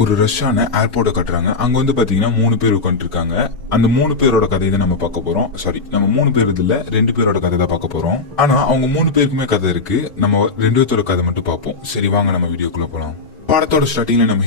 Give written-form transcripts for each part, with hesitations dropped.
ஒரு ரஷ்யான ஏர்போர்ட்டை கட்டுறாங்க. அங்க வந்து பாத்தீங்கன்னா 3 பேர் உட்காந்துருக்காங்க. அந்த 3 பேரோட கதையை தான் நம்ம பார்க்க போறோம். சாரி, நம்ம 3 பேர் இல்ல 2 பேரோட கதை தான் பார்க்க போறோம். ஆனா அவங்க 3 பேருக்குமே கதை இருக்கு. நம்ம 2 பேரோட கதை மட்டும் பார்ப்போம். சரி, வாங்க நம்ம வீடியோக்குள்ள போலாம். படத்தோட ஸ்டார்டிங்ல நம்ம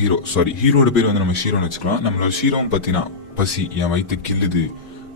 ஹீரோட பேர் வந்து நம்ம ஷீரோன்னு வச்சுக்கலாம். நம்மளோட ஷீரோவும் பாத்தீங்கன்னா, பசி என் வயிற்று கில்லுது,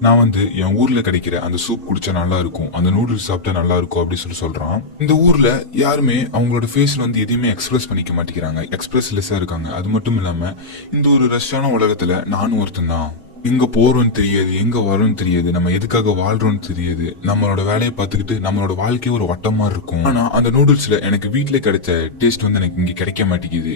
நான் வந்து என் ஊர்ல கிடைக்கிற அந்த சூப் குடிச்சா நல்லா இருக்கும், அந்த நூடுல்ஸ் சாப்பிட்டா நல்லா இருக்கும் அப்படின்னு சொல்றான். இந்த ஊர்ல யாருமே அவங்களோட ஃபேஸ்ல வந்து எதையுமே எக்ஸ்பிரஸ் பண்ணிக்க மாட்டேங்கிறாங்க, எக்ஸ்பிரஸ்லெஸ்ஸா இருக்காங்க. அது மட்டும் இல்லாம இந்த ஒரு ரஷ்யான உலகத்துல நானும் ஒருத்தன் தான். எங்க போறோம்னு தெரியாது, எங்க வரோம்னு தெரியாது, நம்ம எதுக்காக வாழ்றோம்னு தெரியாது. நம்மளோட வேலையை பார்த்துக்கிட்டு நம்மளோட வாழ்க்கையே ஒரு வட்டமா இருக்கும். ஆனா அந்த நூடுல்ஸ்ல எனக்கு வீட்டுல கிடைச்ச டேஸ்ட் வந்து எனக்கு இங்க கிடைக்க மாட்டேங்குது.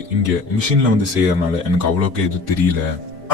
இங்க மிஷின்ல வந்து செய்யறதுனால எனக்கு அவ்வளோக்கு எதுவும் தெரியல.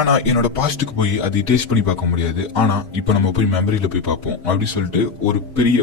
ஆனா என்னோட பாஸ்டுக்கு போய் அது டேஸ்ட் பண்ணி பார்க்க முடியாது. ஆனா இப்ப நம்ம போய் மெமரியில போய் பார்ப்போம் அப்படி சொல்லிட்டு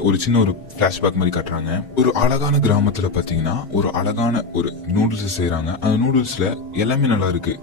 ஒரு சின்ன ஒரு பிளாஷ்பேக் மாதிரி காட்டுறாங்க. ஒரு அழகான கிராமத்துல பாத்தீங்கன்னா ஒரு அழகான ஒரு நூடுல்ஸ் செய்யறாங்க. அந்த நூடுல்ஸ்ல எல்லாமே நல்லா இருக்கு.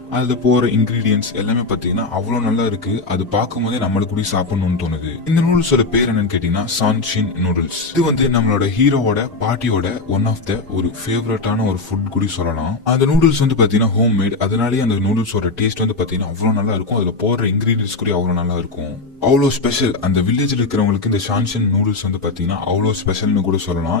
அதுல போற இன்கிரீடியன்ஸ் எல்லாமே பாத்தீங்கன்னா அவ்வளவு நல்லா இருக்கு. அது பார்க்கும் போதே நம்மளுக்கு கூட சாப்பிடணும்னு தோணுது. இந்த நூடுல்ஸோட பேர் என்னன்னு கேட்டீங்கன்னா சான்ஷின் நூடுல்ஸ். இது வந்து நம்மளோட ஹீரோவோட பாட்டியோட ஒன் ஆஃப் த ஒரு ஃபேவரட்டான ஒரு ஃபுட் கூட சொல்லலாம். அந்த நூடுல்ஸ் வந்து பாத்தீங்கன்னா ஹோம் மேட். அதனாலேயே அந்த நூடுல்ஸோட டேஸ்ட் வந்து பாத்தீங்கன்னா அவ்வளவு நல்லா இருக்கும். அதுல போடுற இன்கிரீடியன்ஸ் கூட அவ்வளவு நல்லா இருக்கும். அவ்வளோ ஸ்பெஷல். அந்த வில்லேஜ்ல இருக்கிறவங்களுக்கு இந்த சான்ஷின் நூடுல்ஸ் வந்து பாத்தீங்கன்னா அவ்வளோ ஸ்பெஷல்னு கூட சொல்லலாம்.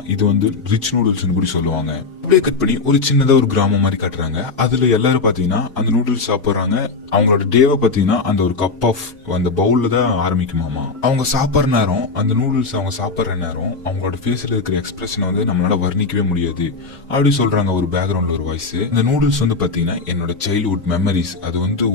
இது வந்து ரிச் நூடுல்ஸ் கூட சொல்லுவாங்க. அப்படியே கட் பண்ணி ஒரு சின்னதா ஒரு கிராமம் மாதிரி காட்டுறாங்க. அதுல எல்லாரும் பாத்தீங்கன்னா அந்த நூடுல்ஸ் சாப்பிடுறாங்க. அவங்களோட டேவை பாத்தீங்கன்னா அந்த ஒரு கப் ஆஃப் அந்த பவுல்ல தான் ஆரம்பிக்குமாமா. அவங்க சாப்பிடுற நேரம், அந்த நூடுல்ஸ் அவங்க சாப்பிடுற நேரம், அவங்களோட ஃபேஸ்ல இருக்கிற எக்ஸ்பிரஷன் வந்து நம்மளால வர்ணிக்கவே முடியாது அப்படி சொல்றாங்க ஒரு பேக்ரவுண்ட்ல ஒரு வாய்ஸ். இந்த நூடுல்ஸ் வந்து பாத்தீங்கன்னா என்னோட சைல்ட்ஹுட் மெமரிஸ், அது வந்து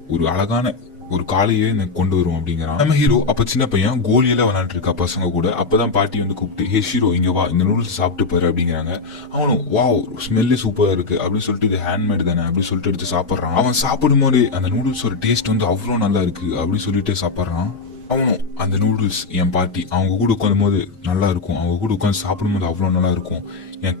ஒரு அழகான ஒரு காலையே எனக்கு கொண்டு வரும் அப்படிங்கிறான். நம்ம ஹீரோ அப்ப சின்ன பையன் கோலியெல்லாம் விளையாண்டு இருக்கா பசங்க கூட. அப்பதான் பாட்டி வந்து கூப்பிட்டு, ஹே ஹீரோ இங்க வா, இந்த நூடுல்ஸ் சாப்பிட்டு பாரு அப்படிங்கிறாங்க. அவனும் வாவ் ஸ்மெல்லே சூப்பரா இருக்கு அப்படின்னு சொல்லிட்டு இது ஹேண்ட்மேட் தானே அப்படின்னு சொல்லிட்டு எடுத்து சாப்பிடுறான். அவன் சாப்பிடும் போது அந்த நூடுல்ஸோட டேஸ்ட் வந்து அவ்வளவு நல்லா இருக்கு அப்படின்னு சொல்லிட்டு சாப்பிடுறான். அவனும் அந்த நூடுல்ஸ் என் பாட்டி அவங்க கூட உட்காந்தும் போது நல்லா இருக்கும், அவங்க கூட உட்காந்து சாப்பிடும் போது அவ்வளவு நல்லா இருக்கும், என்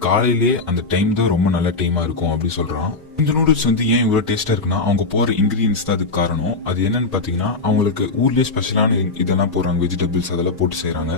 காலையிலேயே அந்த டைம் தான் ரொம்ப நல்ல டைமா இருக்கும் அப்படின்னு சொல்றான். இந்த நூடுல்ஸ் வந்து ஏன் இவ்வளவு டேஸ்டா இருக்குன்னா அவங்க போற இன்கிரீடியன்ஸ் தான் அதுக்கு காரணம். அது என்னன்னு பாத்தீங்கன்னா அவங்களுக்கு ஊர்லயே ஸ்பெஷலான இதெல்லாம் போடுறாங்க, வெஜிடபிள்ஸ் அதெல்லாம் போட்டு செய்யறாங்க.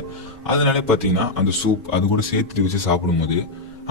அதனால பாத்தீங்கன்னா அந்த சூப் அது கூட சேர்த்து வச்சு சாப்பிடும் போது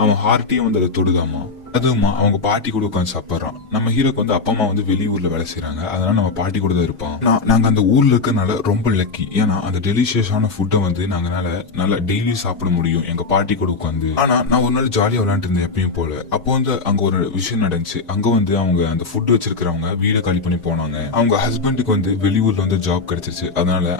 அவன் ஹார்ட்டையும் வந்து அதை தொடுதாமா. அதுவுமா அவங்க பாட்டி கூட உட்காந்து சாப்பிட்றான். நம்ம ஹீரோக்கு வந்து அப்பா அம்மா வந்து வெளியூர்ல வேலை செய்யறாங்க. அதனால நம்ம பாட்டி கூட தான் இருப்பான். நாங்க அந்த ஊர்ல இருக்கனால ரொம்ப லக்கி. ஏன்னா அந்த டெலிஷியஸான ஃபுட்டை வந்து நாங்கனால நல்லா டெய்லி சாப்பிட முடியும் எங்க பாட்டி கூட உட்காந்து. ஆனா நான் ஒரு நாள் ஜாலியா விளையாண்டு இருந்தேன் எப்பயும் போல. அப்போ வந்து அங்க ஒரு விஷயம் நடந்துச்சு. அங்க வந்து அவங்க அந்த ஃபுட் வச்சிருக்கிறவங்க வீடை காலி பண்ணி போனாங்க. அவங்க ஹஸ்பண்டுக்கு வந்து வெளியூர்ல வந்து ஜாப் கிடைச்சிருச்சு. அதனால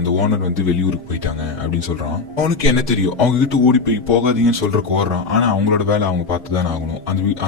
அந்த ஓனர் வந்து வெளியூருக்கு போயிட்டாங்க அப்படின்னு சொல்றான். அவனுக்கு என்ன தெரியும், அவங்க கிட்ட ஓடி போய் போகாதீங்கன்னு சொல்றக்கு ஓடுறான். ஆனா அவங்களோட வேலை அவங்க பார்த்துதான் ஆகணும்.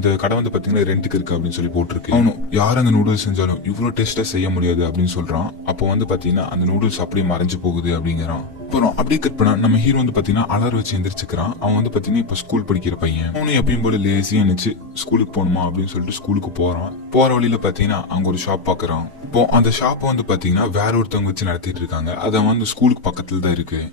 அந்த கடை வந்து பாத்தீங்கன்னா ரெண்டுக்கு இருக்கு அப்படின்னு சொல்லி போட்டிருக்கு. அவனும் யார் அந்த நூடுல்ஸ் செஞ்சாலும் இவ்வளவு டேஸ்டா செய்ய முடியாது அப்படின்னு சொல்றான். அப்போ வந்து பாத்தீங்கன்னா அந்த நூடுல்ஸ் அப்படியே மறைஞ்சு போகுது அப்படிங்கிறான். அப்புறம் அப்படியே கட் பண்ணா நம்ம ஹீரோ வந்து பாத்தீங்கன்னா அலர் வச்சு எந்திரிச்சுக்கிறான். அவன் வந்து பாத்தீங்கன்னா இப்ப ஸ்கூல் படிக்கிற பையன். அவனும் எப்பயும் போல லேசியா நினைச்சு ஸ்கூலுக்கு போகணுமா அப்படின்னு சொல்லிட்டு ஸ்கூலுக்கு போறான். போற வழியில பாத்தீங்கன்னா அங்க ஒரு ஷாப் பாக்குறான். இப்போ அந்த ஷாப் வந்து பாத்தீங்கன்னா வேற ஒருத்தவங்க வச்சு நடத்திட்டு இருக்காங்க. அது வந்து ஸ்கூலுக்கு பக்கத்துல தான் இருக்கு.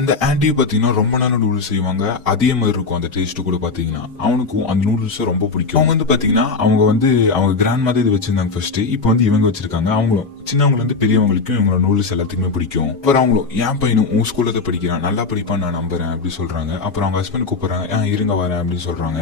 அந்த ஆன்டியும் பாத்தீங்கன்னா ரொம்ப நேரம் நூடுல்ஸ் செய்வாங்க. அதே மாதிரி இருக்கும் அந்த டேஸ்ட் கூட பாத்தீங்கன்னா. அவனுக்கும் அந்த நூடுல்ஸ் ரொம்ப பிடிக்கும். அவங்க வந்து பாத்தீங்கன்னா அவங்க கிராண்ட் மாதிரி இது வச்சிருந்தாங்க ஃபர்ஸ்ட். இப்போ வந்து இவங்க வச்சிருக்காங்க. அவங்களும் சின்னவங்க வந்து பெரியவங்களுக்கும் இவங்களோட நூடுல்ஸ் எல்லாத்துக்குமே பிடிக்கும். அப்புறம் அவங்களும் என் பையனும் உன் ஸ்கூல்ல தான் படிக்கிறான், நல்லா படிப்பான் நான் நம்புறேன் அப்படி சொல்றாங்க. அப்புறம் அவங்க ஹஸ்பண்ட் கூப்பிடுறாங்க, இருங்க வரேன் அப்படின்னு சொல்றாங்க.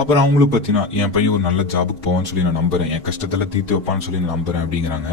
அப்புறம் அவங்களும் பாத்தீங்கன்னா என் பையன் ஒரு நல்ல ஜாபுக்கு போவான்னு சொல்லி நான் நம்புறேன், என் கஷ்டத்துல தீர்த்து வைப்பான்னு சொல்லி நான் நம்புறேன் அப்படிங்கிறாங்க.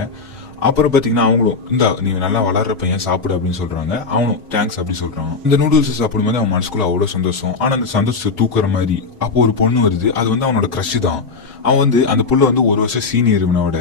அப்புறம் பாத்தீங்கன்னா அவங்களும் இந்த நீ நல்லா வளர்ற பையன் சாப்பிடு அப்படின்னு சொல்றாங்க. அவனும் தேங்க்ஸ் அப்படி சொல்றான். இந்த நூடுல்ஸ் சாப்பிடும் போது அவன் மனசுக்குள்ள அவ்வளவு சந்தோஷம். ஆனா அந்த சந்தோஷத்தை தூக்குற மாதிரி அப்போ ஒரு பொண்ணு வருது. அது வந்து அவனோட கிரஷ் தான். அவன் வந்து அந்த புள்ள வந்து ஒரு வருஷம் சீனியர் இவனோட.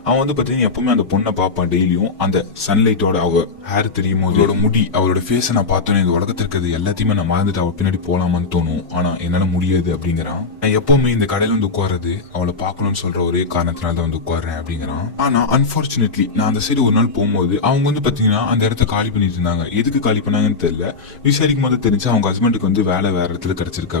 அவன் வந்து பாத்தீங்கன்னா எப்பவுமே அந்த பொண்ணை பார்ப்பான் டெய்லியும். அந்த சன்லைட்டோட அவ ஹேர் தெரியும், அவளோட முடி, அவளோட ஃபேஸ நான் பார்த்தோன்னே இந்த உலகத்துல இருக்கிறது எல்லாத்தையுமே நான் மறந்துட்டு அவ பின்னாடி போலாமான்னு தோணும். ஆனா என்னால முடியாது அப்படிங்கிறான். நான் எப்பவுமே இந்த கடையில வந்து உட்கார்றது அவளை பார்க்கணும்னு சொல்ற ஒரே காரணத்தினால தான் வந்து உட்கார்றேன் அப்படிங்கிறான். ஆனா அன்பார்ச்சுனேட்லி நான் அந்த சைடு ஒரு நாள் போகும்போது அவங்க வந்து பாத்தீங்கன்னா அந்த இடத்த காலி பண்ணிட்டு இருந்தாங்க. எதுக்கு காலி பண்ணாங்கன்னு தெரியல. விசாரிக்கும் போது தெரிஞ்சு அவங்க ஹஸ்பண்டுக்கு வந்து வேலை வேற இடத்துல கிடைச்சிருக்கு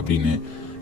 அப்படின்னு.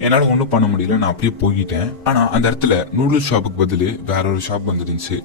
என்னால ஒன்னும் பண்ண முடியல, நான் அப்படியே போயிட்டேன். ஆனா அந்த இடத்துல நூடுல்ஸ் ஷாப்புக்கு பதிலு வேற ஒரு ஷாப் வந்துருந்துச்சு.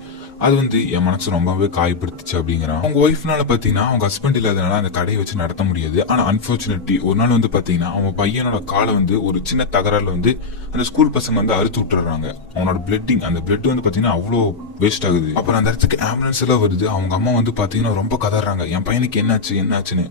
அது வந்து என் மனசு ரொம்பவே காயப்படுத்துச்சு அப்படிங்கிறான். அவங்க ஒய்ஃப்னால பாத்தீங்கன்னா அவங்க ஹஸ்பண்ட் இல்லாதனால அந்த கடையை வச்சு நடத்த முடியாது. ஆனா அன்பார்ச்சுனேட்லி ஒரு நாள் வந்து பாத்தீங்கன்னா அவன் பையனோட காலை வந்து ஒரு சின்ன தகராறுல வந்து அந்த ஸ்கூல் பசங்க வந்து அறுத்து விட்டுறாங்க. அவனோட பிளட்டிங், அந்த பிளட் வந்து பாத்தீங்கன்னா அவ்வளோ வேஸ்ட் ஆகுது. அப்புறம் அந்த இடத்துக்கு ஆம்புலன்ஸ் எல்லாம் வருது. அவங்க அம்மா வந்து பாத்தீங்கன்னா ரொம்ப கதறாங்க, என் பையனுக்கு என்னாச்சுன்னு.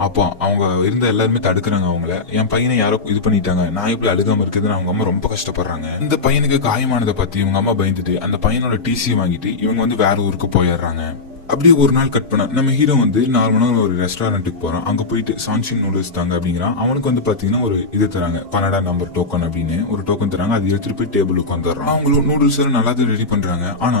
அப்போ அவங்க இருந்த எல்லாருமே தடுக்கிறாங்க அவங்கள. என் பையனை யாரோ இது பண்ணிட்டாங்க, நான் இப்படி அழுகாம இருக்குதுன்னு அவங்க அம்மா ரொம்ப கஷ்டப்படுறாங்க. இந்த பையனுக்கு காயமானதை பத்தி இவங்க அம்மா பயந்துட்டு அந்த பையனோட டிசி வாங்கிட்டு இவங்க வந்து வேற ஊருக்கு போயிடுறாங்க. அப்படியே ஒரு நாள் கட் பண்ண நம்ம ஹீரோ வந்து நார்மலா ஒரு ரெஸ்டாரண்ட்டுக்கு போறான். அங்க போயிட்டு சான்ஷின் நூடுல்ஸ் தாங்க அப்படிங்கிறான். அவனுக்கு வந்து பாத்தீங்கன்னா ஒரு இது தராங்க, 12 நம்பர் டோக்கன் அப்படின்னு ஒரு டோக்கன் தராங்க. அது எடுத்துட்டு போய் டேபிள் உட்காந்துறான். அவங்களும் நூடுல்ஸ் எல்லாம் நல்லா ரெடி பண்றாங்க. ஆனா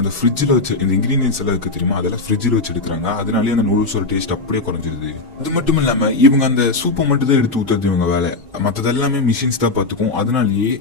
அந்த ஃப்ரிட்ஜ்ல வச்சு இந்த இன்கிரீடியன்ஸ் எல்லாம் இருக்கு தெரியுமா, அதெல்லாம் ஃப்ரிட்ஜ்ல வச்சு எடுக்கிறாங்க. அதனாலேயே அந்த நூடுல்ஸோட டேஸ்ட் அப்படியே குறைஞ்சிருது. அது மட்டும் இல்லாம இவங்க அந்த சூப்பை மட்டும் தான் எடுத்து ஊத்துறது இவங்க வேலை, மற்றது எல்லாமே மிஷின்ஸ் தான் பாத்துக்கும். அதனாலேயே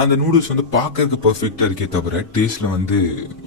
அந்த நூடுல்ஸ் வந்து பாக்கறதுக்கு பெர்ஃபெக்ட்டா இருக்கே தவிர டேஸ்ட்ல வந்து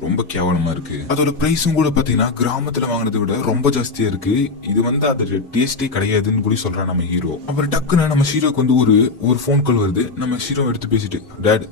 ரொம்ப கேவலமா இருக்கு. அதோட பிரைஸும் கூட பாத்தீங்கன்னா கிராமத்துல வாங்கினதை விட ரொம்ப ஜாஸ்தியா இருக்கு. இது வந்து அது டேஸ்டே கிடையாதுன்னு கூட சொல்றான் நம்ம ஹீரோ. அப்புறம் டக்குன்னு நம்ம ஹீரோக்கு வந்து ஒரு ஃபோன் கால் வருது. நம்ம ஹீரோ எடுத்து பேசிட்டு, டேட்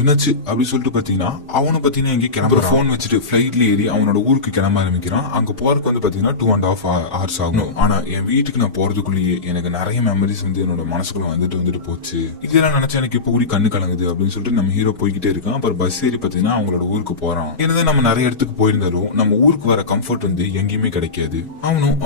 என்னாச்சு அப்படி சொல்லிட்டு பாத்தீங்கன்னா அவனு பாத்தீங்கன்னா எங்க கிளம்புற போன் வச்சுட்டு பிளைட்ல ஏறி அவனோட ஊருக்கு கிளம்ப ஆரம்பிக்கிறான். அங்க போறதுக்கு வந்து பாத்தீங்கன்னா 2.5 hours ஆகும். ஆனா என் வீட்டுக்கு நான் போறதுக்குள்ளேயே எனக்கு நிறைய மெமரிஸ் வந்து என்னோட மனசுக்குள்ள வந்துட்டு போச்சு. இதெல்லாம் நினைச்சா எனக்கு இப்ப கூடி கண்ணு கலங்குது அப்படின்னு சொல்லிட்டு நம்ம ஹீரோ போய்கிட்டே இருக்கான். அப்புறம் பஸ் ஏறி பாத்தீங்கன்னா அவங்களோட ஊருக்கு போறான். என்னதான் நம்ம நிறைய இடத்துக்கு போயிருந்தாலும் நம்ம ஊருக்கு வர கம்ஃபர்ட் வந்து எங்கேயுமே கிடைக்காது.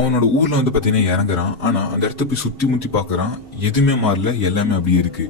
அவனோட ஊர்ல வந்து பாத்தீங்கன்னா இறங்குறான். ஆனா அந்த இடத்த போய் சுத்தி முத்தி பாக்குறான், எதுவுமே மாறல, எல்லாமே அப்படியே இருக்கு.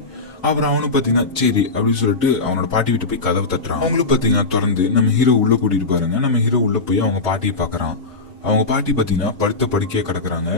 அப்புறம் அவனும் பாத்தீங்கன்னா சரி அப்படின்னு சொல்லிட்டு அவனோட பாட்டி வீட்டு போய் கதவை தட்டுறான். அவங்களும் பாத்தீங்கன்னா திறந்து நம்ம ஹீரோ உள்ள கூட்டிட்டு பாருங்க. நம்ம ஹீரோ உள்ள போய் அவங்க பாட்டியை பாக்குறான். அவங்க பாட்டி பாத்தீங்கன்னா படுத்த படுக்கையே கிடக்குறாங்க.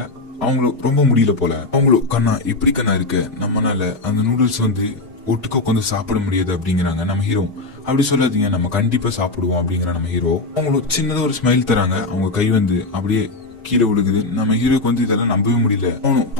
அவங்களும் ரொம்ப முடியல போல. அவங்களும் கண்ணா இப்படி கண்ணா இருக்கு, நம்மனால அந்த நூடுல்ஸ் வந்து ஒட்டுக்க உட்காந்து சாப்பிட முடியாது அப்படிங்கிறாங்க. நம்ம ஹீரோ அப்படி சொல்லாதீங்க, நம்ம கண்டிப்பா சாப்பிடுவோம் அப்படிங்கிற நம்ம ஹீரோ. அவங்களும் சின்னதா ஒரு ஸ்மைல் தராங்க. அவங்க கை வந்து அப்படியே கீழே விழுகுது. நம்ம ஹீரோக்கு வந்து இதெல்லாம் நம்பவே முடியல. அவனும்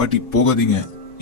பாட்டி போகாதீங்க,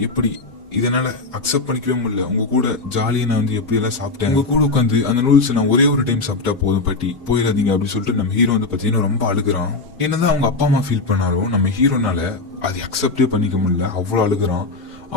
எப்படி இதனால அக்செப்ட் பண்ணிக்கவே முடியல, உங்க கூட ஜாலியா நான் வந்து எப்படி எல்லாம் சாப்பிட்டேன், உங்க கூட உட்காந்து அந்த நூல்ஸ் நான் ஒரே ஒரு டைம் சாப்பிட்டா போதும் பாட்டி, போயிடாதீங்க அப்படின்னு சொல்லிட்டு நம்ம ஹீரோ வந்து பாத்தீங்கன்னா ரொம்ப அழுகுறான். என்னதான் அவங்க அப்பா அம்மா ஃபீல் பண்ணாலும் நம்ம ஹீரோனால அது அக்செப்டே பண்ணிக்க முடியல, அவ்வளவு அழுகுறான்.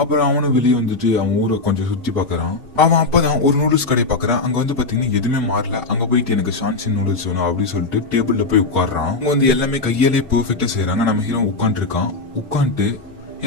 அப்புறம் அவனும் வெளியே வந்துட்டு அவன் ஊரை கொஞ்சம் சுத்தி பாக்குறான். அவன் அப்பதான் ஒரு நூடுல்ஸ் கடையை பாக்குறான். அங்க வந்து பாத்தீங்கன்னா எதுவுமே மாறல. அங்க போயிட்டு எனக்கு சான்சின் நூடுல்ஸ் வேணும் அப்படின்னு சொல்லிட்டு டேபிள்ல போய் உட்காடுறான். அவங்க வந்து எல்லாமே கையாலே பெர்ஃபெக்ட்டா செய்யறாங்க. நம்ம ஹீரோ உட்காந்துருக்கான். உட்காந்துட்டு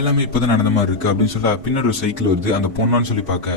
எல்லாமே இப்பதான் நடந்த மாதிரி இருக்கு அப்படின்னு சொல்லி பின்னாடி ஒரு சைக்கிள் வருது. அந்த பொண்ணான்னு சொல்லி பாக்க,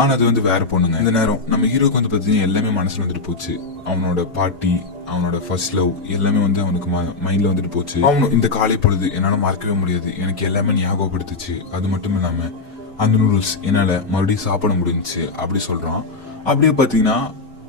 ஆனா அது வந்து வேற பொண்ணுங்க. இந்த நேரம் நம்ம ஹீரோக்கு வந்து பாத்தீங்கன்னா எல்லாமே மனசுல வந்துட்டு போச்சு. அவனோட பாட்டி, அவனோட ஃபர்ஸ்ட் லவ் எல்லாமே வந்து அவனுக்கு மைண்ட்ல வந்துட்டு போச்சு. அவனும் இந்த காலை பொழுது என்னால மறக்கவே முடியாது, எனக்கு எல்லாமே ஞாபகப்படுத்துச்சு. அது மட்டும் இல்லாம அந்த நூடுல்ஸ் என்னால மறுபடியும் சாப்பிட முடிஞ்சுச்சு அப்படி சொல்றான். அப்படியே பாத்தீங்கன்னா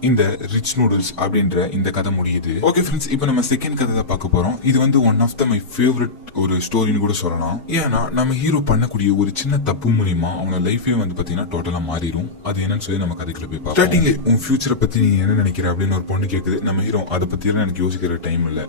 இந்த ரிச் நூடுல்ஸ் அப்படின்ற இந்த கதை முடியுது. ஓகே ஃப்ரெண்ட்ஸ், இப்போ நம்ம செகண்ட் கதை தான் பார்க்க போறோம். இது வந்து one of the my favourite ஒரு ஸ்டோரின்னு கூட சொல்லலாம். ஏன்னா நம்ம ஹீரோ பண்ணக்கூடிய ஒரு சின்ன தப்பு மூலியமா அவனோட லைஃபே வந்து பாத்தீங்கன்னா டோட்டலா மாறிடும். அது என்னன்னு சொல்லி நம்ம கதைக்குள்ள போய் பார்ப்போம். ஸ்டார்டிங்ல உன் ஃபியூச்சரை பத்தி நீ என்ன நினைக்கிற அப்படின்னு ஒரு பொண்ணு கேக்குது. நம்ம ஹீரோ அதை பத்தி எனக்கு யோசிக்கிற டைம் இல்ல,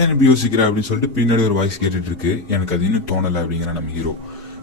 ஏன் இப்படி யோசிக்கிற அப்படின்னு சொல்லிட்டு பின்னாடி ஒரு வாய்ஸ் கேட்டுட்டு இருக்கு. எனக்கு அது இன்னும் தோணல அப்படிங்கிற நம்ம ஹீரோ.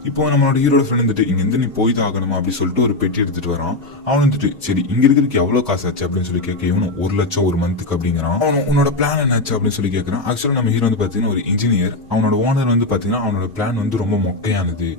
இப்போ நம்மளோட ஹீரோட ஃப்ரெண்ட் வந்துட்டு இங்க இருந்து நீ போய் தான் ஆகணுமா அப்படி சொல்லிட்டு ஒரு பெட்டி எடுத்துட்டு வரான். அவன் வந்துட்டு சரி இங்க இருக்கிறதுக்கு எவ்வளவு காசு ஆச்சு அப்படின்னு சொல்லி கேட்க, இவனும் 1 லட்சம் ஒரு மந்த்துக்கு அப்படிங்கிறான். அவனும் உன்னோட பிளான் என்னாச்சு அப்படின்னு சொல்லி கேட்கறான். ஆக்சுவலா நம்ம ஹீரோ வந்து பாத்தீங்கன்னா ஒரு இன்ஜினியர். அவனோட ஓனர் வந்து பாத்தீங்கன்னா அவனோட பிளான் வந்து ரொம்ப மொக்கையானது,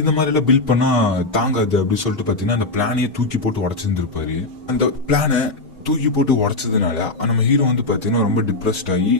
இந்த மாதிரி எல்லாம் பில்ட் பண்ணா தாங்காது அப்படின்னு சொல்லிட்டு பாத்தீங்கன்னா அந்த பிளானையே தூக்கி போட்டு உடச்சிருந்திருப்பாரு. அந்த பிளானை தூக்கி போட்டு உடச்சதுனால நம்ம ஹீரோ வந்து பாத்தீங்கன்னா ரொம்ப டிப்ரெஸ்ட் ஆகி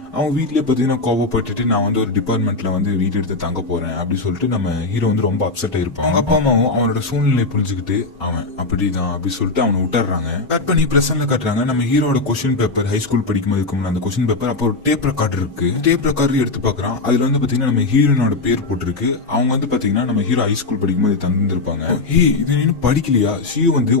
அவன் வீட்லயே பாத்தீங்கன்னா கோவப்பட்டுட்டு நான் வந்து ஒரு டிபார்ட்மெண்ட்ல வந்து வீடு எடுத்து தங்க போறேன் அப்படி சொல்லிட்டு நம்ம ஹீரோ வந்து ரொம்ப அப்செட் ஆயிருப்பான். அவங்க அப்பா அம்மாவும் அவனோட சூழ்நிலையை புரிஞ்சுக்கிட்டு அவன் அப்படிதான் அப்படி சொல்லிட்டு அவனை விட்டுறாங்க. கட் பண்ணி பிரசன்ட்ல காட்டுறாங்க. நம்ம ஹீரோட கொஸ்டின் பேப்பர் ஹை ஸ்கூல் படிக்கும்போது இருக்கும் அந்த கொஸ்டின் பேப்பர். அப்போ ஒரு டேப் ரெக்கார்டர் இருக்கு. டேப் ரெக்கார்டர் எடுத்து பாக்குறான். அதுல வந்து பாத்தீங்கன்னா நம்ம ஹீரோனோட பேர் போட்டிருக்கு. அவங்க வந்து பாத்தீங்கன்னா நம்ம ஹீரோ ஹை ஸ்கூல் படிக்கும்போது தந்திருப்பாங்க. இது நீ படிக்கலையா, ஷியோ வந்து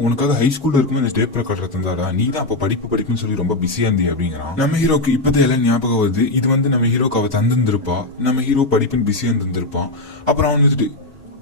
உனக்காக ஹை ஸ்கூல்ல இருக்கும்போது இந்த டேப் ரெக்கார்டர் தந்தாடா, நீ தான் அப்ப படிப்புன்னு சொல்லி ரொம்ப பிஸியா இருந்தே அப்படிங்கிறான். நம்ம ஹீரோக்கு இப்பதான் எல்லாம் ஞாபகம். இது வந்து நம்ம ஹீரோக்கு அவ தந்திருப்பா. நம்ம ஹீரோ படிப்புன்னு பிஸியா இருந்திருப்பான். அப்புறம் அவன் வந்துட்டு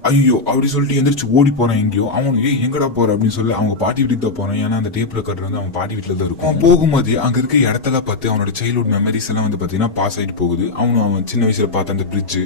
ஐயோ அப்படி சொல்லிட்டு எந்திரிச்சு ஓடி போறான் எங்கேயோ. அவன் எங்கடா போற அப்படின்னு சொல்லி அவங்க பாட்டி வீட்டுக்கு தான் போறான். ஏன்னா அந்த டேப் ரெக்கார்டர் வந்து அவன் பாட்டி வீட்டுல தான் இருக்கும். அவன் போகும்போது அங்க இருக்க இடத்துல பார்த்து அவனோட சைல்ட்ஹுட் மெமரிஸ் எல்லாம் வந்து பாத்தீங்கன்னா பாஸ் ஆயிட்டு போகுது. அவன் சின்ன வயசுல பார்த்த அந்த பிரிட்ஜ்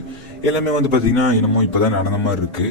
எல்லாமே வந்து பாத்தீங்கன்னா என்னமோ இப்பதான் நடந்த மாதிரி இருக்கு.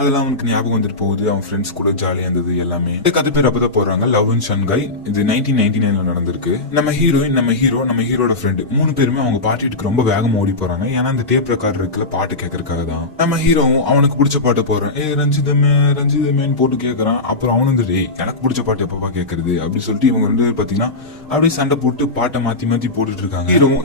அதெல்லாம் அவனுக்கு ஞாபகம் வந்துட்டு போகுது. அவன் ஃப்ரெண்ட்ஸ் கூட ஜாலியா இருந்தது எல்லாமே. கதை பேர் அப்பதான் போறாங்க, லவ் அண்ட் ஷன்காய். இது 1999ல நடந்திருக்கு. நம்ம ஹீரோயின், நம்ம ஹீரோட ஃப்ரெண்ட் 3 பேருமே அவங்க பாட்டி வீட்டுக்கு ரொம்ப வேகமா ஓடி போறாங்க. ஏன்னா அந்த டேப் ரெக்கார்டர் இருக்குல்ல பாட்டு கேட்கறதுக்காக தான். நம்ம ஹீரோவும் அவனுக்கு பிடிச்ச பாட்டை போறான். ரஞ்சிதமேன்னு போட்டு கேட்கறான். அப்புறம் அவனு வந்துட்டு எனக்கு பிடிச்ச பாட்டு எப்பப்பா கேட்கறது அப்படி சொல்லிட்டு இவங்க 2 பேரும் பாத்தீங்கன்னா அப்படியே சண்டை போட்டு பாட்டை மாத்தி போட்டுட்டு இருக்காங்க.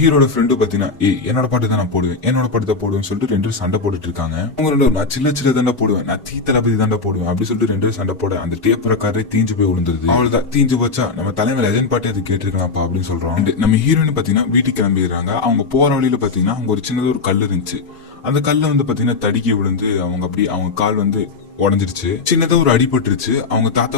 ஹீரோட ஃப்ரெண்டும் பாத்தீங்கன்னா என்னோட பாட்டு தான் நான் போடுவேன், என்னோட பாட்டு தான் போடுவேன்னு சொல்லிட்டு 2 சண்டை போட்டுட்டு இருக்காங்க. அவங்க 2 சில்ல தானே போடுவேன், நான் தீ தளபதி தாண்டா போடுவேன் அப்படி சொல்லிட்டு 2 பேரும் சண்டை போட அந்த டேப் ரெக்கார்டரே தீஞ்சு போய் விழுந்துருது. அவ்வளவுதான், தீஞ்சு போச்சா, நம்ம தலைமை லெஜண்ட் பாட்டி அது கேட்டிருக்கலாம்ப்பா அப்படின்னு சொல்றோம். நம்ம ஹீரோயின் பாத்தீங்கன்னா வீட்டுக்கு கிளம்பிடுறாங்க. அவங்க போற வழியில பாத்தீங்கன்னா அங்க ஒரு சின்னது ஒரு கல் இருந்துச்சு. அந்த கல்ல வந்து பாத்தீங்கன்னா தடுக்கி விழுந்து அவங்க கால் வந்து உடஞ்சிருச்சு. சின்னதா ஒரு அடிபட்டுருச்சு. அவங்க தாத்தா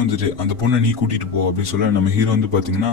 வந்துட்டு அந்த பொண்ணை நீ கூட்டிட்டு போ அப்படின்னு சொல்ல நம்ம ஹீரோ வந்து பாத்தீங்கன்னா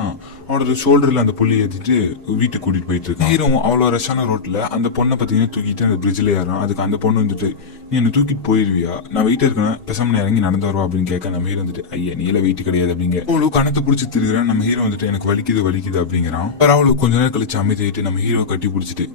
அவனோட ஷோல்டர்ல அந்த புள்ளி ஏத்திட்டு வீட்டுக்கு கூட்டிட்டு போயிட்டு இருக்கு. ஹீரோ அவ்வளவு ரஷ்ஷான ரோட்ல அந்த பொண்ணை பாத்தீங்கன்னா தூக்கிட்டு அந்த பிரிட்ஜ்ல ஏறான். அதுக்கு அந்த பொண்ணு வந்துட்டு நீ என்ன தூக்கிட்டு போயிருவியா, நான் வெயிட் இருக்கேன், பெசாம இறங்கி நடந்து வருவா அப்படின்னு கேட்க நம்ம ஹீரோ வந்துட்டு ஐயா நீல வெயிட் கிடையாது அப்படிங்க. அவ்வளவு கணத்தை பிடிச்சி திருகிறேன். நம்ம ஹீரோ வந்துட்டு எனக்கு வலிக்குது அப்படிங்கிறான். அவளுக்கு கொஞ்ச நேரம் கழிச்சு அமைதியாயிட்டு நம்ம ஹீரோ கட்டி பிடிச்சிட்டு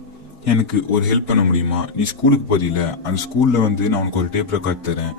எனக்கு ஒரு ஹெல்ப் பண்ண முடியுமா, நீ ஸ்கூலுக்கு போதில்ல, அந்த ஸ்கூல்ல வந்து நான் உனக்கு ஒரு டேப் ரெக்கார்ட் தரேன்,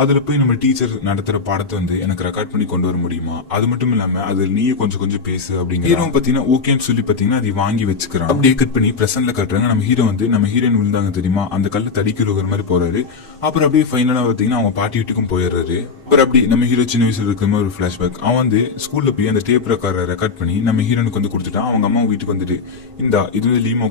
அதுல போய் நம்ம டீச்சர் நடத்துற பாடத்தை வந்து எனக்கு ரெக்கார்ட் பண்ணி கொண்டு வர முடியுமா, அது மட்டும் இல்லாம அதுல நீயே கொஞ்சம் கொஞ்சம் பேசு அப்படிங்கிற. ஹீரோ பாத்தீங்கன்னா ஓகேன்னு சொல்லி பாத்தீங்கன்னா அதை வாங்கி வச்சுக்கிறான். அப்படியே கட் பண்ணி பிரசன்ட்ல கட்டுறாங்க. நம்ம ஹீரோ வந்து நம்ம ஹீரோயின் விழுந்தாங்க தெரியுமா, அந்த கல்ல தடிக்கிற மாதிரி போறாரு. அப்புறம் அப்படியே ஃபைனலா பாத்தீங்கன்னா அவங்க பாட்டி வீட்டுக்கும் போயிடுறாரு. அப்புறம் அப்படி நம்ம ஹீரோ சின்ன வயசுல இருக்கிற மாதிரி ஒரு பிளாஷ்பேக். அவன் வந்து ஸ்கூல்ல போய் அந்த டேப் ரெக்கார்டரை ரெக்கார்ட் பண்ணி நம்ம ஹீரோனுக்கு வந்து கொடுத்துட்டான். அவங்க அம்மா வீட்டுக்கு வந்துட்டு இந்தா இது வந்து லீமா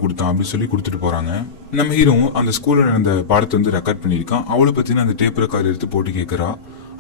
கொடுத்தான் அப்படின்னு சொல்லி கொடுத்துட்டு போறாங்க. நம்ம ஹீரோ அந்த ஸ்கூல்ல நடந்த பாடத்தை வந்து ரெக்கார்ட் பண்ணிருக்கான். அவளை பத்தின அந்த டேப் ரெக்கார்ட் எடுத்து போட்டு கேட்கறா.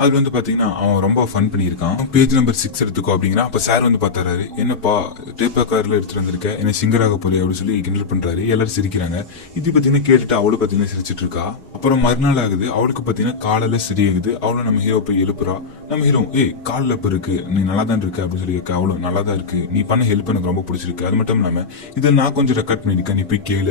அது வந்து பாத்தீங்கன்னா அவன் ரொம்ப ஃபன் பண்ணிருக்கான். பேஜ் நம்பர் 6 எடுத்துக்கோ அப்படிங்கிறான். அப்ப சார் வந்து பாத்தாரு, என்னப்பா டேப் ரெக்கார்ட்ல எடுத்துட்டு வந்திருக்க, என்ன சிங்கராக போறியா அப்படின்னு சொல்லி கிண்டல் பண்றாரு. எல்லாரும் சிரிக்கிறாங்க. இது பாத்தீங்கன்னா கேட்டுட்டு அவளு பாத்தீங்கன்னா சிரிச்சிட்டு இருக்கா. அப்புறம் மறுநாள் ஆகுது. அவளுக்கு பாத்தீங்கன்னா காலையில சரியாகுது. அவளும் நம்ம ஹீரோ போய் எழுப்புறா. நம்ம ஹீரோ காலில் இப்ப இருக்கு, நீ நல்லா தான் இருக்கு அப்படின்னு சொல்லி கேட்க. அவளும் நல்லா தான் இருக்கு, நீ பண்ண ஹெல்ப் எனக்கு ரொம்ப பிடிச்சிருக்கு, அது மட்டும் இல்லாம இதை நான் கொஞ்சம் ரெக்கார்ட் பண்ணிருக்கேன், நீ போய் கேளு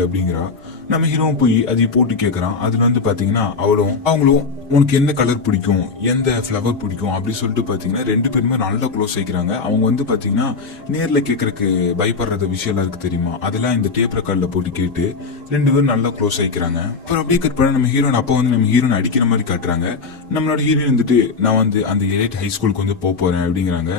அப்படிங்கிறா. நம்ம ஹீரோ போய் அதை போட்டு கேட்கறான். அதுல வந்து பாத்தீங்கன்னா அவங்களும் உனக்கு எந்த கலர் பிடிக்கும், எந்த ஃபிளவர் பிடிக்கும் அப்படி சொல்லிட்டு பாத்தீங்கன்னா 2 பேருமே நல்லா க்ளோஸ் ஆகிக்கிறாங்க. அவங்க வந்து பாத்தீங்கன்னா நேர்ல கேட்கறதுக்கு பயப்படுறது விஷயம் இருக்கு தெரியுமா, அதெல்லாம் இந்த டேப் ரெக்கார்ட்ல போட்டு கேட்டு 2 பேரும் நல்லா க்ளோஸ் ஆகிக்கிறாங்க. அப்புறம் அப்படியே கட் பண்ண நம்ம ஹீரோன் அப்போ வந்து நம்ம ஹீரோன் அடிக்கிற மாதிரி காட்டுறாங்க. நம்மளோட ஹீரோயின் வந்துட்டு நான் வந்து அந்த எலைட் ஹை ஸ்கூலுக்கு வந்து போறேன் அப்படிங்கிறாங்க.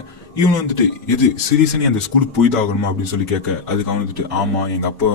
இவனு வந்துட்டு எது சீரியஸா நீ அந்த ஸ்கூலுக்கு போய் தான் ஆகணுமா அப்படின்னு சொல்லி கேட்க, அதுக்கு அவன் வந்துட்டு ஆமா எங்க அப்பா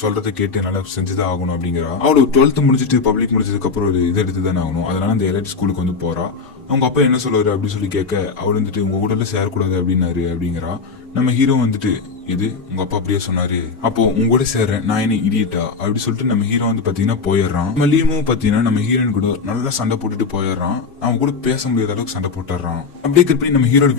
சொல்றதை கேட்டு நல்லா செஞ்சுதான் ஆகணும் அப்படிங்கிறா. அவளு 12th முடிச்சுட்டு பப்ளிக் முடிச்சதுக்கு அப்புறம் ஒரு இது எடுத்து தானே ஆகணும், அதனால அந்த எலைட் ஸ்கூலுக்கு வந்து போறா. அவங்க அப்பா என்ன சொல்லுவாரு அப்படின்னு சொல்லி கேட்க, அவள் வந்துட்டு உங்க கூட சேரக்கூடாது அப்படின்னாரு அப்படிங்கிறா. நம்ம ஹீரோ வந்துட்டு இது உங்க அப்பா அப்படியே சொன்னாரு, அப்போ உங்க கூட சேர்றேன், நான் என்ன இடியட்டா அப்படி சொல்லிட்டு நம்ம ஹீரோ வந்து பாத்தீங்கன்னா போயிடுறான். நம்ம லீமும் பாத்தீங்கன்னா நம்ம ஹீரோயின் கூட நல்லா சண்டை போட்டுட்டு போயிடுறான். அவன் கூட பேச முடியாத அளவுக்கு சண்டை போட்டுறான். அப்படியே கட் பண்ணி நம்ம ஹீரோட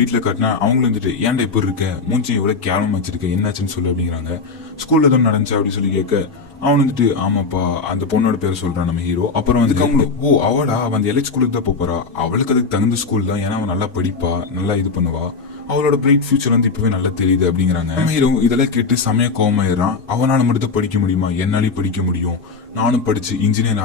வீட்டுல காட்டினா அவங்களும் வந்துட்டு ஏன்டா இப்ப இருக்க, மூஞ்சி எவ்வளவு கேவலமா வச்சிருக்க, என்னாச்சுன்னு சொல்லு அப்படிங்கிறாங்க. ஸ்கூல்ல எதுவும் நடந்துச்சா அப்படின்னு சொல்லி கேட்க, அவன் வந்துட்டு ஆமாப்பா அந்த பொண்ணோட பேரை சொல்றான் நம்ம ஹீரோ. அப்புறம் வந்து அவங்களும் அவளா அவன் அந்த எலைட் ஸ்கூலுக்கு தான் போறா, அவளுக்கு அதுக்கு தகுந்த ஸ்கூல் தான், ஏன்னா அவன் நல்லா படிப்பா, நல்லா இது பண்ணுவா, அவளோட பிரைட் ஃபியூச்சர் வந்து இப்பவே நல்லா தெரியுது அப்படிங்கிறாங்க. நம்ம ஹீரோ இதெல்லாம் கேட்டு செமையா கோவமாயிடுறான். அவனால மட்டும் படிக்க முடியுமா, என்னாலையும் படிக்க முடியும், நானும் படிச்சு இன்ஜினியர்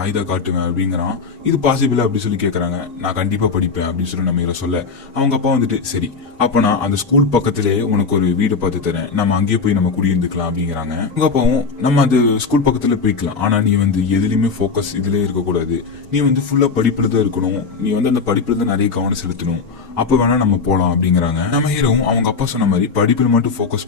ஆயுதா காட்டுவேன் அப்படிங்கிறான். இது பாசிபிளா அப்படி சொல்லி கேட்கறாங்க. நான் கண்டிப்பா படிப்பேன் அப்படின்னு சொல்லி நம்ம ஹீரோ சொல்ல, அவங்க அப்பா வந்துட்டு சரி அப்ப நான் அந்த ஸ்கூல் பக்கத்திலேயே உனக்கு ஒரு வீடு பார்த்து தரேன், நம்ம அங்கேயே போய் நம்ம குடியிருந்துக்கலாம் அப்படிங்கிறாங்க. உங்க அப்பாவும் நம்ம அந்த ஸ்கூல் பக்கத்துல போய்க்கலாம், ஆனா நீ வந்து எதுலயுமே போக்கஸ் இதுலயே இருக்கக்கூடாது, நீ வந்து ஃபுல்லா படிப்புல தான் இருக்கணும், நீ வந்து அந்த படிப்புல தான் நிறைய கவனம் செலுத்தணும், அப்ப வேணா நம்ம போலாம் அப்படிங்கிறாங்க. நம்ம ஹீரோவும் அவங்க அப்பா சொன்ன மாதிரி படிப்புல மட்டும் போக்கஸ்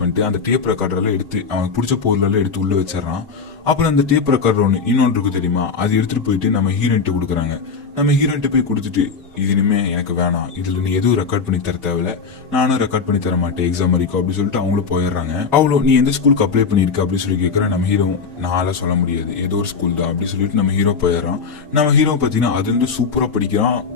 பண்ணிட்டு அந்த டேப் ரெக்கார்டர்ல எடுத்து அவனுக்கு பிடிச்ச பொருள் எடுத்து உள்ள வச்சிடறான். அப்புறம் அந்த டேப் ரெக்கார்டர் இன்னொன்று இருக்கு தெரியுமா, அது எடுத்துட்டு போயிட்டு நம்ம ஹீரோயின்ட்டு கொடுக்குறாங்க. நம்ம ஹீரோயின்ட்டு போய் கொடுத்துட்டு இது இனிமே எனக்கு வேணாம், இதுல நீ எதுவும் ரெக்கார்ட் பண்ணி தர தேவையில்ல, நானும் ரெக்கார்ட் பண்ணி தர மாட்டேன் எக்ஸாம் வரைக்கும் அப்படின்னு சொல்லிட்டு அவங்களும் போயிடுறாங்க. அவ்வளோ நீ எந்த ஸ்கூலுக்கு அப்ளை பண்ணிருக்க அப்படின்னு சொல்லி கேட்கற. நம்ம ஹீரோ நாளா சொல்ல முடியாது, ஏதோ ஒரு ஸ்கூல் தான் அப்படின்னு சொல்லிட்டு நம்ம ஹீரோ போயிடுறான். நம்ம ஹீரோ பாத்தீங்கன்னா அது வந்து சூப்பரா படிக்கிறான்,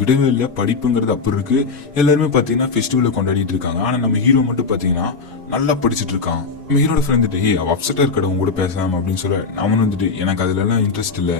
விடவே இல்லை, படிப்புங்கிறது அப்படி இருக்கு. எல்லாருமே பாத்தீங்கன்னா ஃபெஸ்டிவலை கொண்டாடிட்டு இருக்காங்க. ஆனா நம்ம ஹீரோ மட்டும் பாத்தீங்கன்னா நல்லா படிச்சுட்டு இருக்கான். நம்ம ஹீரோட ஃப்ரெண்ட் வந்துட்டு அவ அப்செட்டா இருக்கட உங்க கூட பேசலாம் அப்படின்னு சொல்ல, அவன் வந்துட்டு எனக்கு அதுல எல்லாம் இன்ட்ரெஸ்ட் இல்ல,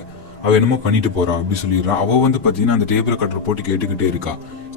அவ என்னமோ பண்ணிட்டு போறா அப்படி சொல்லிடுறான். அவ வந்து பாத்தீங்கன்னா அந்த டேப் ரெக்கார்டர் போட்டு கேட்டுக்கிட்டே இருக்கா.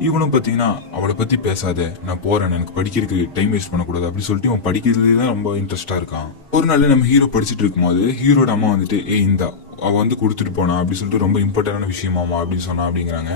இவனும் பாத்தீங்கன்னா அவளை பத்தி பேசாத, நான் போறேன், எனக்கு படிக்கிறதுக்கு டைம் வேஸ்ட் பண்ணக்கூடாது அப்படி சொல்லிட்டு அவன் படிக்கிறதுதான் ரொம்ப இன்ட்ரெஸ்டா இருக்கான். ஒரு நாள் நம்ம ஹீரோ படிச்சுட்டு இருக்கும்போது ஹீரோட அம்மா வந்துட்டு இந்தா அவ வந்து கொடுத்துட்டு போனா அப்படின்னு சொல்லிட்டு ரொம்ப இம்பார்ட்டன்டான விஷயமாமா அப்படின்னு சொன்னா அப்படிங்கிறாங்க.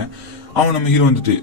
அவன் நம்ம ஹீரோ வந்துட்டு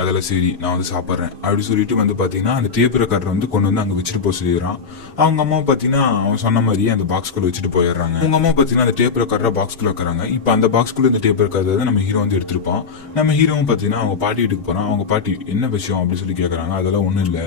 அதெல்லாம் சரி நான் வந்து சாப்பிட்றேன் அப்படி சொல்லிட்டு வந்து பாத்தீங்கன்னா அந்த டேப் ரெக்கார்டர் வந்து கொண்டு வந்து அங்க வச்சுட்டு போக சொல்லிடுறான். அவங்க அம்மா பாத்தீங்கன்னா அவன் சொன்ன மாதிரியே அந்த பாக்ஸ்குள்ள வச்சுட்டு போயிடுறாங்க. அவங்க அம்மா பாத்தீங்கன்னா அந்த டேப் ரெக்கார்டர் பாக்ஸ்குள்ள வைக்கிறாங்க. இப்ப அந்த பாக்ஸ்குள்ள இந்த டேப் ரெக்கார்டர் நம்ம ஹீரோ வந்து எடுத்திருப்பான். நம்ம ஹீரோவும் பாத்தீங்கன்னா அவங்க பாட்டி வீட்டுக்கு போறான். அவங்க பாட்டி என்ன விஷயம் அப்படின்னு சொல்லி கேக்குறாங்க. அதெல்லாம் ஒண்ணும் இல்ல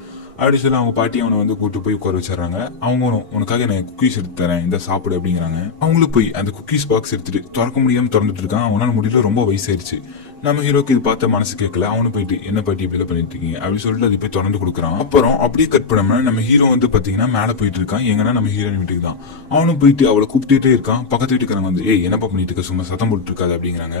அப்படி சொல்லி அவங்க பாட்டி அவனை வந்து கூட்டு போய் உட்கார வச்சிடறாங்க. அவங்களும் உனக்காக நான் குக்கீஸ் எடுத்து தரேன், இந்த சாப்பிடு அப்படிங்கிறாங்க. அவங்களும் போய் அந்த குக்கீஸ் பாக்ஸ் எடுத்துட்டு திறக்க முடியாம திறந்துட்டு இருக்கான். அவனால முடியல, ரொம்ப வயசாயிருச்சு. நம்ம ஹீரோக்கு இது பார்த்த மனசு கேட்கல. அவனு போயிட்டு என்ன பாட்டி இப்படி பண்ணிட்டு இருக்கீங்க அப்படின்னு சொல்லிட்டு அது போய் திறந்து கொடுக்குறான். அப்புறம் அப்படியே கட் பண்ணாம நம்ம ஹீரோ வந்து பாத்தீங்கன்னா மேல போயிட்டு இருக்கான். எங்கன்னா நம்ம ஹீரோயின் வீட்டுக்கு தான். அவனும் போயிட்டு அவளை கூப்பிட்டுட்டே இருக்கான். பக்கத்து வீட்டுக்காரங்க வந்து ஏய் என்னப்பா பண்ணிட்டு இருக்க, சும்மா சத்தம் போட்டு இருக்காது அப்படிங்கிறாங்க.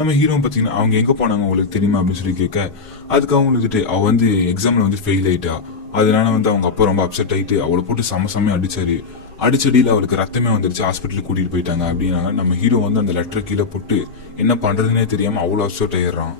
நம்ம ஹீரோ பாத்தீங்கன்னா அவங்க எங்க போனாங்க உங்களுக்கு தெரியுமா அப்படின்னு சொல்லி கேட்க, அதுக்கு அவங்க வந்துட்டு அவ வந்து எக்ஸாம்ல வந்து ஃபெயில் ஆயிட்டா, அதனால வந்து அவங்க அப்பா ரொம்ப அப்செட் ஆயிட்டு அவளை போட்டு சம அடிச்சாரு. அடிச்சடியில் அவளுக்கு ரத்தமே வந்துருச்சு, ஹாஸ்பிட்டலுக்கு கூட்டிட்டு போயிட்டாங்க அப்படின்னாங்க. நம்ம ஹீரோ வந்து அந்த லெட்டரை கீழே போட்டு என்ன பண்றதுன்னே தெரியாம அவ்வளோ அப்செட் ஆயிடுறான்.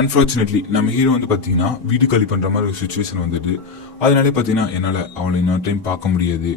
அன்பார்ச்சுனேட்லி நம்ம ஹீரோ வந்து பாத்தீங்கன்னா வீடு காலி பண்ற மாதிரி ஒரு சுச்சுவேஷன் வந்துடுது. அதனாலே பாத்தீங்கன்னா என்னால அவளை இன்னொரு டைம் பார்க்க முடியாது,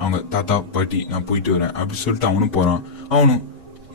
அவங்க தாத்தா பாட்டி நான் போயிட்டு வரேன் அப்படின்னு சொல்லிட்டு அவனும் போறான். அவனும்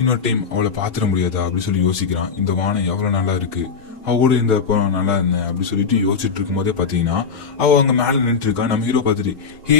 இன்னொரு டைம் அவளை பாத்திர முடியாதா அப்படின்னு சொல்லி யோசிக்கிறான். இந்த வானம் எவ்வளவு நல்லா இருக்கு, அவ கூட இருந்தப்போ நல்லா இருந்தேன் அப்படின்னு சொல்லிட்டு யோசிச்சுட்டு இருக்கும் போதே பாத்தீங்கன்னா அவ அங்க மேல நின்றுட்டு இருக்கா. நம்ம ஹீரோ பாத்துட்டு ஹே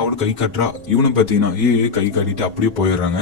அவளை கை காட்டுறா. இவனும் பாத்தீங்கன்னா கை காட்டிட்டு அப்படியே போயிடுறாங்க.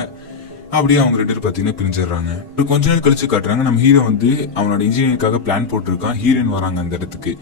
அப்படியே அவங்க 2 பேரும் பாத்தீங்கன்னா பிரிஞ்சிடறாங்க. கொஞ்ச நாள் கழிச்சு காட்டுறாங்க. நம்ம ஹீரோ வந்து அவனோட இன்ஜினியரிங்காக பிளான் போட்டிருக்கான். ஹீரோயின் வராங்க அந்த இடத்துக்கு.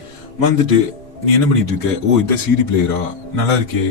வந்துட்டு நீ என்ன பண்ணிட்டு இருக்க, ஓ இந்த சிடி பிளேயரா, நல்லா இருக்கே,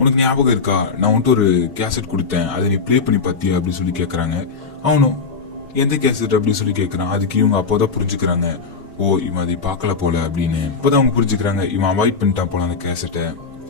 உனக்கு ஞாபகம் இருக்கா, நான் வந்துட்டு ஒரு கேசட் கொடுத்தேன், அதை நீ பிளே பண்ணி பாத்தியா அப்படின்னு சொல்லி கேக்குறாங்க. அவனும் எந்த கேசட் அப்படின்னு சொல்லி கேக்குறான். அதுக்கு இவங்க அப்போதான் புரிஞ்சுக்கிறாங்க, ஓ இவன் அதை பார்க்கல போல அப்படின்னு. அப்போதான் அவங்க புரிஞ்சுக்கிறாங்க, இவன் அவாய்ட் பண்ணிட்டான் போல அந்த கேசட்டை,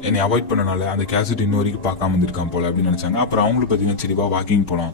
என்னை அவாய்ட் பண்ணனால அந்த கேசட் இன்ன வரைக்கும் பார்க்காம இருந்திருக்கான் போல அப்படின்னு நினைச்சாங்க. அப்புறம் அவங்களுக்கு பாத்தீங்கன்னா சரிவா வாக்கிங் போலாம்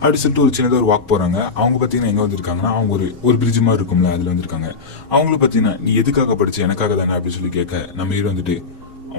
அப்படி சொல்லிட்டு ஒரு சின்னதாக ஒரு வாக் போறாங்க. அவங்க பாத்தீங்கன்னா எங்க வந்திருக்காங்கன்னா அவங்க ஒரு பிரிட்ஜ் மாதிரி இருக்கும்ல அதுல வந்திருக்காங்க. அவங்களும் பாத்தீங்கன்னா நீ எதுக்காக படிச்ச, எனக்காக தானே அப்படின்னு சொல்லி கேட்க, நம்ம ஹீரோ வந்துட்டு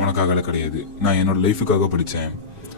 உனக்காக கிடையாது, நான் என்னோட லைஃபுக்காக படிச்சேன்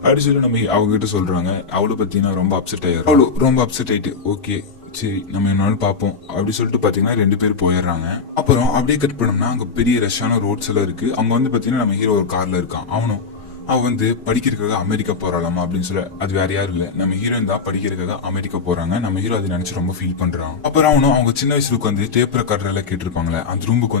அப்படி சொல்லி நம்ம அவங்க கிட்ட சொல்றாங்க. அவளை பத்தினா ரொம்ப அப்செட் ஆயிடுறா. அவளு ரொம்ப அப்செட் ஆயிட்டு ஓகே சரி நம்ம என்னாலும் பாப்போம் அப்படி சொல்லிட்டு பாத்தீங்கன்னா 2 பேரும் போயிடுறாங்க. அப்புறம் அப்படியே கட் பண்ணோம்னா அங்க பெரிய ரஷ்ஷான ரோட்ஸ் எல்லாம் இருக்கு. அங்க வந்து பாத்தீங்கன்னா நம்ம ஹீரோ ஒரு கார்ல இருக்கான். அவனும் அவ வந்து படிக்கிறதுக்காக அமெரிக்கா போறாளாமா அப்படின்னு சொல்ல, அது வேற யாரும் இல்ல நம்ம ஹீரோயின் தான் படிக்கிறதுக்காக அமெரிக்கா போறாங்க. நம்ம ஹீரோ அதை நினைச்சு ரொம்ப ஃபீல் பண்றான். அப்புறம் அவனும் அவங்க சின்ன வயசுல வந்து டேப் ரெக்கார்டர் எல்லாம் கேட்டிருப்பாங்களே அந்த ரூமுக்கு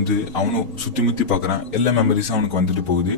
வந்து அவனும் சுத்தி முத்தி பாக்குறான். எல்லா மெமரிஸும் அவனுக்கு வந்துட்டு போகுது.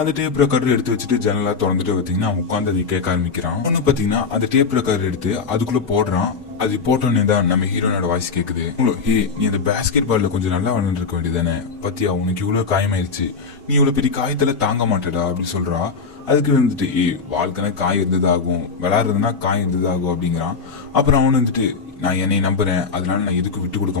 அந்த டேப் ரெக்கார்டர் எடுத்து வச்சுட்டு ஜன்னலா திறந்துட்டு பாத்தீங்கன்னா அவன் உட்காந்து அதை கேட்க ஆரம்பிக்கிறான். அவனு பாத்தீங்கன்னா அந்த டேப் ரெக்கார்டர் எடுத்து அதுக்குள்ள போடுறான். அது போட்டோன்னே தான் நம்ம ஹீரோனோட வாய்ஸ் கேக்குது. ஹே நீ அந்த பேஸ்கெட் பால்ல கொஞ்சம் நல்லா விளையாண்டு இருக்க வேண்டியதானே, பத்தியா உனக்கு இவ்வளவு காயமாயிருச்சு, நீ இவ்வளவு பெரிய காயத்துல தாங்க மாட்டேடா அப்படி சொல்றா. அதுக்கு வந்துட்டு வாழ்க்கைனா காய் இருந்ததாகும், விளையாடுறதுனா காய் இருந்ததாகும் அப்படிங்கிறான். அப்புறம் அவனு வந்துட்டு நான் என்னை நம்புறேன், அதனால நான் எதுக்கும் விட்டு கொடுக்க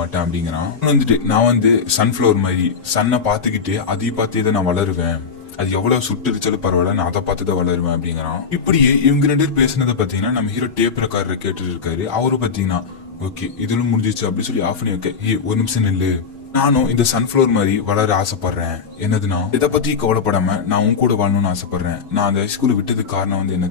மாட்டேன் அப்படிங்கிறான். வந்துட்டு நான் வந்து சன்ஃபிளவர் மாதிரி சன்னை பாத்துக்கிட்டு அதையும் பார்த்தே தான் நான் வளருவேன், அது எவ்வளவு சுட்டுரிச்சாலும் பரவாயில்ல, நான் அதை பார்த்துதான் வளருவேன் அப்படிங்கிறான். இப்படியே இவங்க 2 பேர் பேசினதை பாத்தீங்கன்னா நம்ம ஹீரோ டேப் ரெக்கார்டர் கேட்டுட்டு இருக்காரு. அவரு பாத்தீங்கன்னா ஓகே இதுல முடிஞ்சிச்சு அப்படின்னு சொல்லி ஆஃப் பண்ணி வைக்க, ஒரு நிமிஷம் நில்லு, நானும் இந்த சன்ஃபிளவர் மாதிரி வளர ஆசைப்படுறேன். என்னதுன்னா இதை பத்தி கவலைப்படாம நான் உன் கூட வாழணும்னு ஆசைப்படுறேன். நான் அந்த ஹைஸ்கூல்ல விட்டதுக்கு காரணம் வந்து என்ன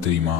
தெரியுமா,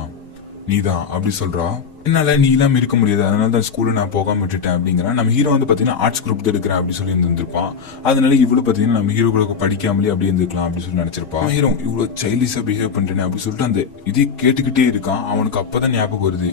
நீதான் அப்படி சொல்றா. என்னால நீ இல்லாம இருக்க முடியாது, அதனால தான் ஸ்கூல்ல நான் போகாம விட்டுட்டேன் அப்படிங்கிறான். நம்ம ஹீரோ வந்து பாத்தீங்கன்னா ஆர்ட்ஸ் குரூப் தான் எடுக்கிறேன் அப்படி சொல்லி இருந்திருப்பான். அதனால இவ்வளவு பாத்தீங்கன்னா நம்ம ஹீரோக்கு படிக்காமலே அப்படி இருந்துக்கலாம் அப்படி சொல்லி நினைச்சிருப்பான். ஹீரோ இவ்வளவு சைல்டிஷா பிஹேவ் பண்றேன் அப்படி சொல்லிட்டு அந்த இதை கேட்டுக்கிட்டே இருக்கான். அவனுக்கு அப்பதான் ஞாபகம் வருது,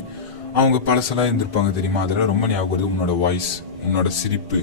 அவங்க பழசெல்லாம் இருந்திருப்பாங்க தெரியுமா, அதெல்லாம் ரொம்ப ஞாபகம் வருது, உன்னோட வாய்ஸ், உன்னோட சிரிப்பு,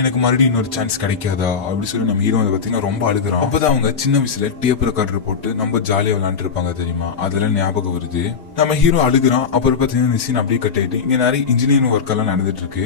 எனக்கு மறுபடியும் இன்னொரு சான்ஸ் கிடைக்காதா அப்படி சொல்லி நம்ம ஹீரோ பாத்தீங்கன்னா ரொம்ப அழுகுறான். அப்பதான் அவங்க சின்ன வயசுல டேப் ரெக்கார்டர் போட்டு நம்ம ஜாலியா விளையாண்டு இருப்பாங்க தெரியுமா, அதெல்லாம் ஞாபகம் வருது. நம்ம ஹீரோ அழுகுறான். அப்புறம் பாத்தீங்கன்னா இந்த சீன் அப்படியே கட் ஆயிட்டு இங்க நிறைய இன்ஜினியரிங் ஒர்க் எல்லாம் நடந்துட்டு இருக்கு.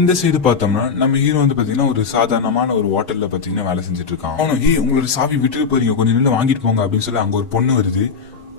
இந்த சைடு பார்த்தோம்னா நம்ம ஹீரோ வந்து பாத்தீங்கன்னா ஒரு சாதாரணமான ஒரு ஹோட்டல்ல பாத்தீங்கன்னா வேலை செஞ்சுட்டு இருக்கான். அவனும் உங்களோட சாவி விட்டுட்டு போறீங்க, கொஞ்சம் நின்று வாங்கிட்டு போங்க அப்படின்னு சொல்லி அங்க ஒரு பொண்ணு வருது.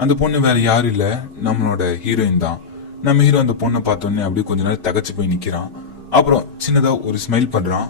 அந்த பொண்ணு வேற யாரும் இல்ல, நம்மளோட ஹீரோயின் தான். நம்ம ஹீரோ அந்த பொண்ணை பார்த்தோன்னே அப்படியே கொஞ்ச நேரம் தகச்சு போய் நிக்கிறான். அப்புறம் சின்னதா ஒரு ஸ்மைல் பண்றான்.